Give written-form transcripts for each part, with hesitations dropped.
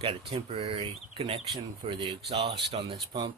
Got a temporary connection for the exhaust on this pump.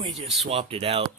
We just swapped it out,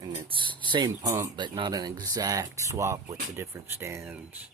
and it's same pump but not an exact swap with the different stands.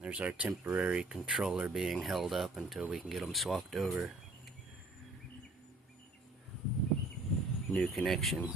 There's our temporary controller being held up until we can get them swapped over. New connection.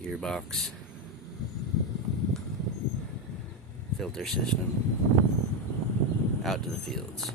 Gearbox. Filter system. Out to the fields.